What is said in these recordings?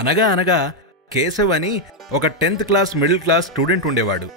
అనగా అనగా కేశవ్ అని ఒక 10th class middle class student ఉండేవాడు.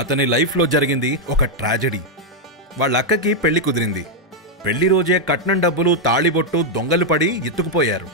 అతని లైఫ్లో జరిగింది ఒక ట్రాజెడీ. వాళ్ళ అక్కకి పెళ్లి కుదిరింది. పెళ్లి రోజే కట్నం డబ్బులు తాళిబొట్టు దొంగలు పడి ఎత్తుకుపోయారు.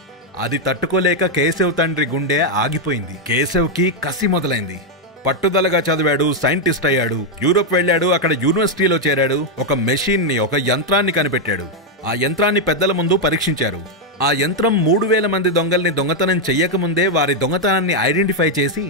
అది తట్టుకోలేక కేశవ్ తండ్రి గుండె ఆగిపోయింది. కేశవ్కి కసి మొదలైంది. పట్టుదలగా చదివాడు, సైంటిస్ట్ అయ్యాడు, యూరోప్ వెళ్ళాడు, అక్కడ యూనివర్సిటీలో చేరాడు. ఒక మెషిన్ని, ఒక యంత్రాన్ని కనిపెట్టాడు. ఆ యంత్రాన్ని పెద్దల ముందు పరీక్షించారు. ఆ యంత్రం 3000 మంది దొంగల్ని దొంగతనం చెయ్యకముందే వారి దొంగతనాన్ని ఐడెంటిఫై చేసి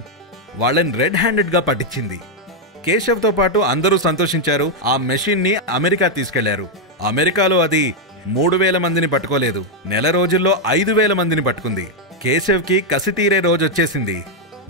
వాళ్ళని రెడ్ హ్యాండెడ్ గా పట్టించింది. కేశవ్తో పాటు అందరూ సంతోషించారు. ఆ మెషిన్ని అమెరికా తీసుకెళ్లారు. అమెరికాలో అది 3000 మందిని పట్టుకోలేదు, నెల రోజుల్లో 5000 మందిని పట్టుకుంది. కేశవ్కి కసి తీరే రోజు వచ్చేసింది.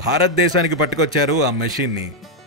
భారతదేశానికి పట్టుకొచ్చారు ఆ మెషిన్ని.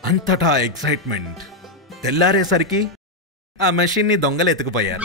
అంతటా ఎక్సైట్మెంట్. తెల్లారేసరికి ఆ మెషిన్ని దొంగలు ఎత్తుకుపోయారు.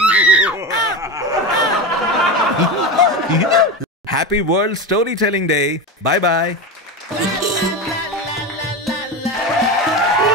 Happy world story telling day. Bye bye.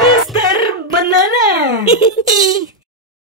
Mister banana